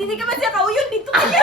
Hindi ka ba siya kauyon dito kaya?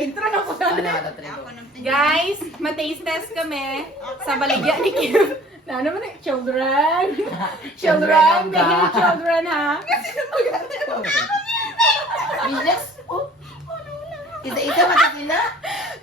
Intro na po. Guys, ma-taste test kami sa baligya ni Kim. Na naman eh, children. Children, baby children ha. Bilas. Isa-isa mata sila.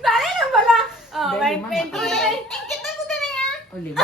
Dali na pala. Oh, Dali, may mama. 20. Kita ko na yan. O, lima.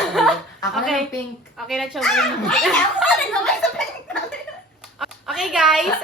Ako na ng pink. Okay na children. Okay guys,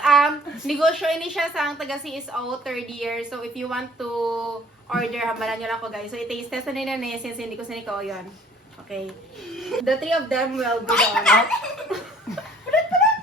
negosyo ini siya sa ang taga CSO third year. So if you want to order, hambalan nyo lang ko guys. So i-taste test na nila na since hindi ko sinikaw yun. Okay. The three of them will be the honor. Palat!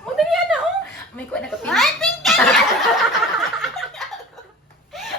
O, dali yan na, oh! May kuha na ka pink. Ay, pink ka na!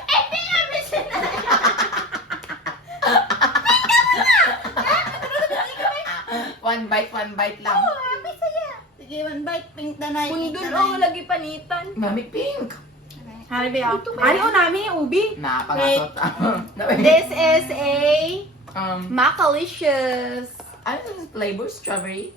Eh, pink ka na siya na! One bite lang. Oh, happy saya! Sige, one bite, pink na na. Kundun, oh, lagi panitan. Mami, pink. Hari ba yun? Hari o namin, ubi. Napangasot. This is a Um, Macalicious. ano yung flavor? Strawberry?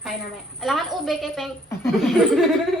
Hay naman. Alangan ube kay Pink. 5/10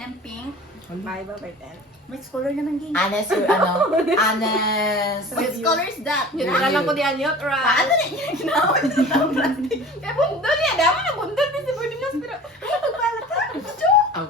ang pink. 5 over 10. Which color naman, Ging? Anes or ano? Anes. Which color is that? Yun na lang ko diyan yun, right? Paano na yun? Ginawin na lang plastic. Kaya bundol yan. Dama na bundol din si Bordinas. Pero, ano pagpala ka? Gusto? Oh.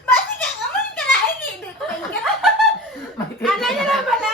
Basi ka, aman ka na, ay, hindi ko pink. Ano nyo na pala?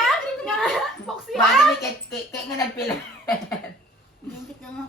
Boxy Bakit may kek nga nagpila? Pink ka nga.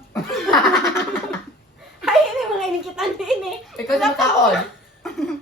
Ay, ini mga inikitan din eh. Ikaw na makaon.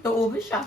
Tuubo siya.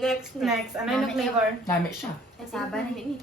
Next. Ano yung flavor? Dami siya. Kasaba na yun.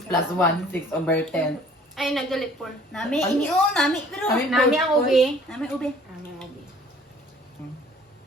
Plus 1, 6/10. Ay, nagdalit po. Nami, Ano? ini oh, nami, pero. Nami ang ube. Nami ube. Nami ang ube.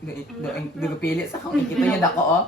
Hindi ko pili sa kung ikita niyo dako, oh.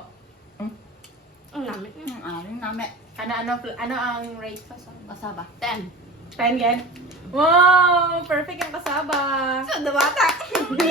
Ang nami. Nami. Ano ang rate pa sa? Kasaba. 10. 10 yan? Wow! Perfect ang kasaba. So, dawata. Ito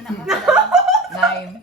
na kasaba. 9.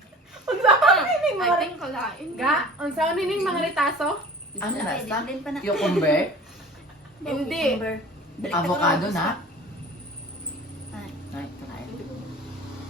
Unsa ka nining I mga think kalain. Ga, unsa ka nining mga retaso? Ano na sa? Din pa na. Cucumber? Hindi. Cucumber. Avocado na? Ay, Ay, kanain.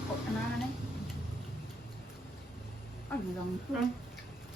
ano na? Ano lang.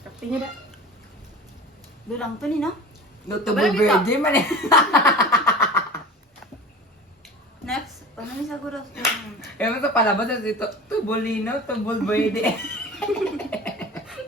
Kapti niya da. Dulang to ni, no? Notable verde man eh. Next. Ano ni siguro? Ewan sa palabas sa dito, tubulino, tubul verde.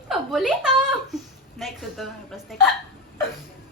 Paborito! Next, ito ng plastic.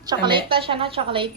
Chocolate ta siya na, chocolate.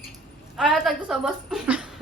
Ay, tag ko sa boss.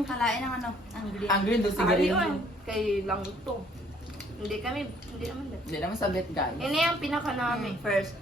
Halain ng ano? Ang green. Ang green doon Ari sigarilyo. yun. Kay lang to. Hindi naman. Hindi naman sabit guys. Ini ang pinaka namin. First.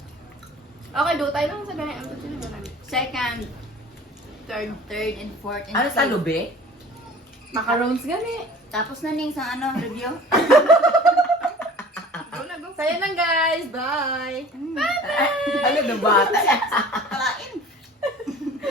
Okay, do tayo lang sa ganyan. Ang tuloy na namin. Second. Third and fourth. And Ano sa fifth. lube? Macarons gani. Tapos na ning sa ano, review. Go na, go. Sayo lang guys. Bye! Ano na bata? Kalain.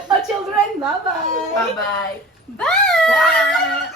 Oh children, bye-bye! Bye-bye. Bye!